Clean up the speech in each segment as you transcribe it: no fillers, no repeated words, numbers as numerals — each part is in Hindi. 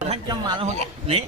चम मालूम हो गया नहीं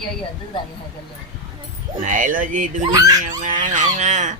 ये दूध आ गया कर लो नहीं लो जी दूध नहीं मैं नानी माँ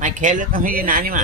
मैं खेल लेता हूँ ये नानी माँ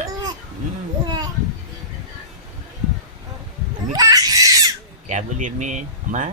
अम्मी क्या बोली अम्मी अम्मा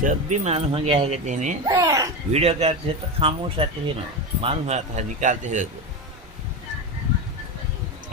सब भी मालूम हो गया है कहते हैं वीडियो करते हैं तो खामोश आते हैं ना मालूम होता है निकालते हैं तो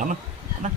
अम्मा अम्मा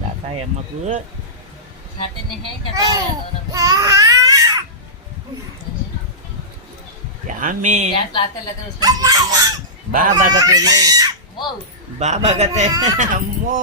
जाता है अम्मा को खाते नहीं है क्या दोनों क्या अम्मी क्या लाते लगे उसको निकल बाबा कहते हैं वो बाबा कहते हैं अम्मो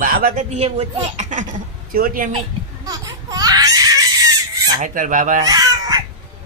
बाबा कहती है वो छोटी अम्मी काहे तर बाबा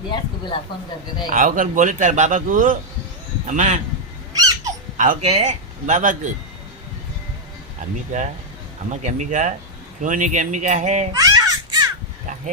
गैस को बुला फोन करके रे आओ कर बोले तर बाबा को अम्मा आओ के बाबा को अम्मी का अम्मा की अम्मी का सोनी की अम्मी का है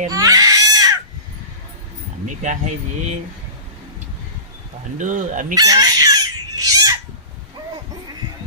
अम्मी अम्मी का है जी पांडू अम्मी का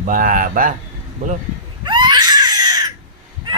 बाबा बोलो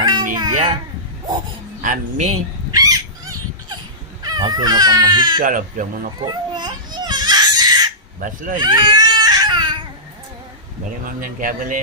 अम्मी जा अम्मी aku nak kamu hikar apa yang mana kok bas lah ye boleh mamnya क्या बोले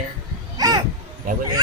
क्या बोले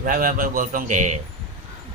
बाबा बोलता हूँ के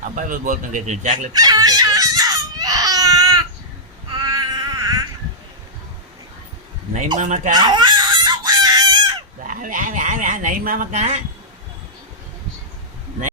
apa बोलता हूँ के तू चॉकलेट खा नहीं मामा का नहीं मामा का